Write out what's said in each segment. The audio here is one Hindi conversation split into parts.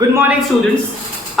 Good morning students.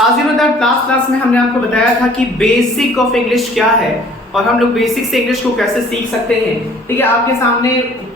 आज you know that last class में हमने आपको बताया था कि बेसिक ऑफ इंग्लिश क्या है और हम लोग बेसिक से इंग्लिश को कैसे सीख सकते हैं। ठीक है, आपके सामने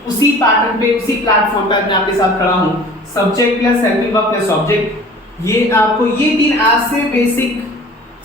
उसी पैटर्न पे उसी प्लेटफॉर्म पर मैं आपके साथ खड़ा हूँ। Subject plus helping verb plus object, ये आपको ये तीन ऐसे बेसिक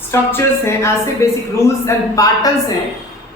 स्ट्रक्चर्स हैं, ऐसे बेसिक रूल्स एंड पैटर्न्स हैं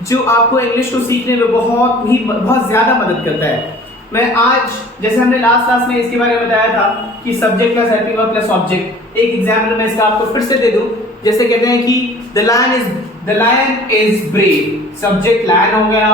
जो आपको इंग्लिश को सीखने में बहुत ज़्यादा मदद करता है। मैं आज जैसे हमने लास्ट क्लास में इसके बारे में बताया था कि subject plus helping verb plus object, एक एग्जाम्पल मैं इसका आपको फिर से दे दूं। जैसे कहते हैं कि the lion is brave, subject lion हो गया,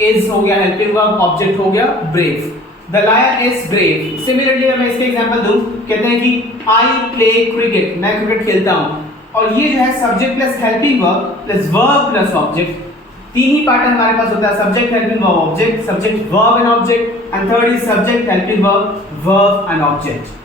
इज हो गया हेल्पिंग वर्ब, ऑब्जेक्ट हो गया brave. The lion is brave. Similarly मैं इसका एग्जांपल दूं, कहते हैं कि आई प्ले क्रिकेट, मैं क्रिकेट खेलता हूं। और ये जो है subject plus helping verb plus object, तीन ही पैटर्न हमारे पास होता है, subject helping verb object, subject verb and object, and third is subject helping verb and object.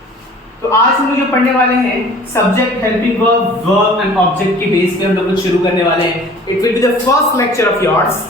तो आज हम लोग जो पढ़ने वाले हैं subject helping verb and object के बेस पे हम लोग शुरू करने वाले हैं। It will be the first lecture of yours,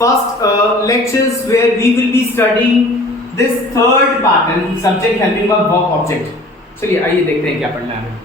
first lectures where we will be studying this third pattern, subject helping verb object. चलिए आइए देखते हैं क्या पढ़ना है।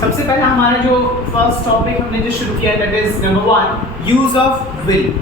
सबसे पहले हमारा जो फर्स्ट टॉपिक हमने जो शुरू किया that is number 1, use of will.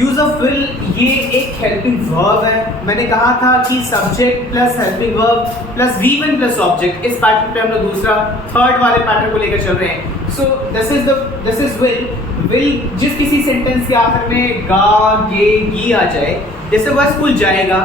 Use of will ये एक हेल्पिंग वर्ब है। मैंने कहा था कि subject plus helping verb plus V1 plus object, इस पैटर्न पे हम लोग दूसरा थर्ड वाले पैटर्न को लेकर चल रहे हैं। So this is will. Will जिस किसी सेंटेंस के आखिर में गा गे गी आ जाए, जैसे वह स्कूल जाएगा,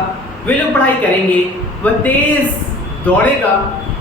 वे लोग पढ़ाई करेंगे, वह तेज दौड़ेगा,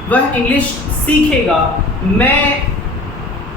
वह इंग्लिश सीखेगा, मैं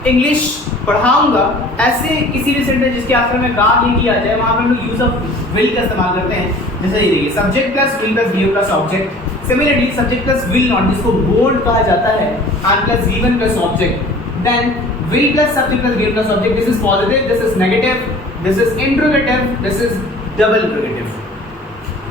इंग्लिश पढ़ाऊंगा, ऐसे किसी भी सेंटेंस जिसके आखिर में गा गी आ जाए वहां पर हम लोग यूज ऑफ विल का इस्तेमाल करते हैं। जैसे ये देखिए, subject plus will plus V plus object. Similarly subject plus will not, जिसको बोल्ड कहा जाता है, and plus V1 plus object, then will plus subject plus V plus object. This is positive, this is negative, this is interrogative, this is double interrogative.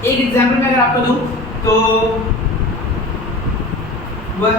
एक एग्जांपल मैं अगर आपको दूं तो वह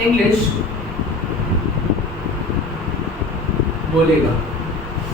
इंग्लिश बोलेगा।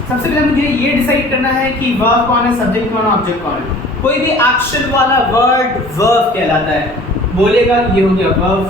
सबसे पहले मुझे ये डिसाइड करना है कि वर्ब कौन है, सब्जेक्ट कौन है, ऑब्जेक्ट कौन है। कोई भी एक्शन वाला वर्ड वर्ब कहलाता है। बोलेगा ये हो गया वर्ब।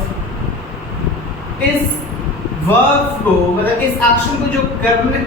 इस वर्ब को मतलब इस एक्शन को जो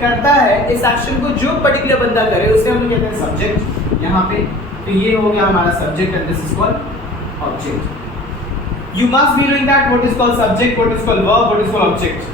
करता है, इस एक्शन को जो पर्टिकुलर बंदा करे उसे हम लोग कहते हैं सब्जेक्ट यहाँ पे। तो ये हो गया हमारा subject and this is called object. You must be knowing that what is called subject, what is called verb, what is called object.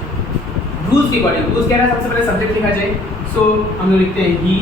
Rules के according, rules कह रहा है सबसे पहले subject लिखा जाए, so हम लोग लिखते हैं he,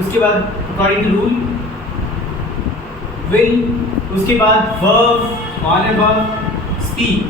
उसके बाद according to rule will, उसके बाद verb, कौन है verb, speak,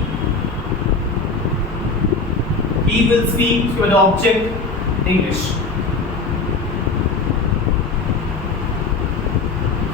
he will speak, उसके बाद object English,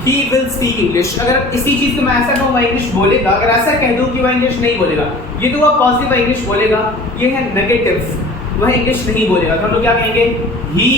he will speak English। अगर इसी चीज को मैं ऐसा कहूँ वह इंग्लिश बोलेगा, अगर ऐसा कह दूं कि वह इंग्लिश नहीं बोलेगा, ये तो वह पॉजिटिव इंग्लिश बोलेगा, ये है नेगेटिव, वह इंग्लिश नहीं बोलेगा। तो हम लोग क्या कहेंगे, he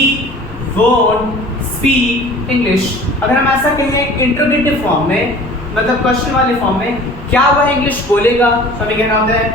won't speak English। अगर हम ऐसा कहें इंट्रोगेटिव फॉर्म में, मतलब क्वेश्चन वाले फॉर्म में, क्या वह इंग्लिश बोलेगा, तो हमें कहना होता है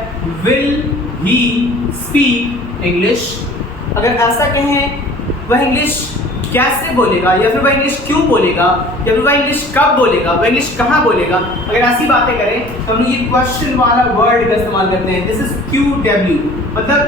will he speak English। अगर ऐसा कहें वह इंग्लिश कैसे बोलेगा, या फिर वह इंग्लिश क्यों बोलेगा, या फिर वह इंग्लिश कब बोलेगा, वह इंग्लिश कहाँ बोलेगा, अगर ऐसी बातें करें तो हम ये क्वेश्चन वाला वर्ड का इस्तेमाल करते हैं। दिस इज QW, मतलब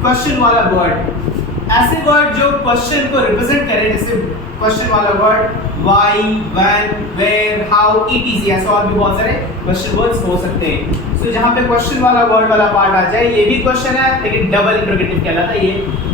क्वेश्चन वाला वर्ड। ऐसे वर्ड जो क्वेश्चन को रिप्रेजेंट करें, जैसे क्वेश्चन वाला word why, when, where, how, etc, ऐसे और भी बहुत सारे क्वेश्चन वर्ड्स हो सकते हैं। सो जहाँ पे क्वेश्चन वाला वर्ड वाला पार्ट आ जाए, ये भी क्वेश्चन है लेकिन डबल इंट्रोगेटिव कहलाता है ये।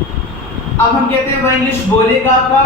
अब हम कहते हैं वह इंग्लिश बोलेगा का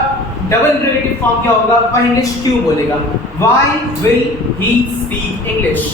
डबल इंट्रोगेटिव फॉर्म क्या होगा, वह इंग्लिश क्यों बोलेगा, Why will he speak English।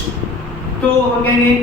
तो हम कहेंगे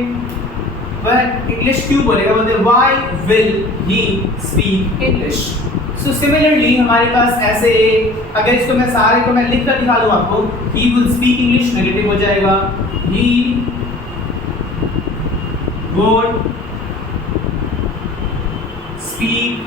वह इंग्लिश क्यों बोलेगा, बोलते हैं Why will he speak English। So similarly हमारे पास ऐसे, अगर इसको मैं सारे को मैं लिख कर दिखा दूं आपको, he will speak English negative हो जाएगा, he would speak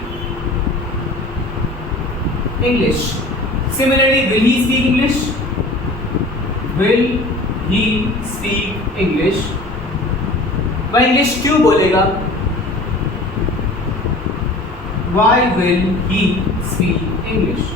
English। Similarly, will he speak English? Will he speak English? वह इंग्लिश क्यों बोलेगा, Why will he speak English।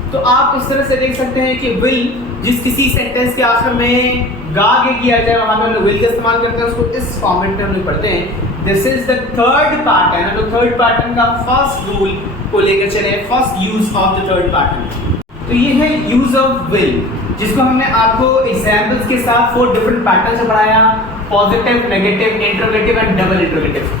तो आप इस तरह से देख सकते हैं कि will जिस किसी सेंटेंस के आखिर में गा के किया जाए वहां पे हम लोग विल का इस्तेमाल करते हैं, उसको इस फॉर्मेट में हम लोग पढ़ते हैं। This is the third pattern. हम लोग थर्ड पैटर्न का फर्स्ट रूल को लेकर चले, first use of the third pattern. तो ये है यूज ऑफ विल, जिसको हमने आपको एग्जांपल्स के साथ 4 डिफरेंट पैटर्न से पढ़ाया, positive, negative, interrogative and double interrogative.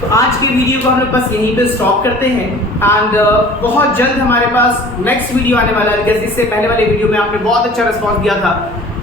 तो आज के वीडियो को हम लोग बस यहीं पे स्टॉप करते हैं एंड बहुत जल्द हमारे पास नेक्स्ट वीडियो आने वाला है। जैसे इससे पहले वाले वीडियो में आपने बहुत अच्छा रिस्पॉन्स दिया था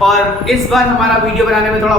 और इस बार हमारा वीडियो बनाने में थोड़ा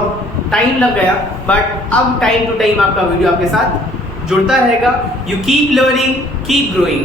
टाइम लग गया, बट अब टाइम टू टाइम आपका वीडियो आपके साथ जुड़ता रहेगा। You keep learning, keep growing.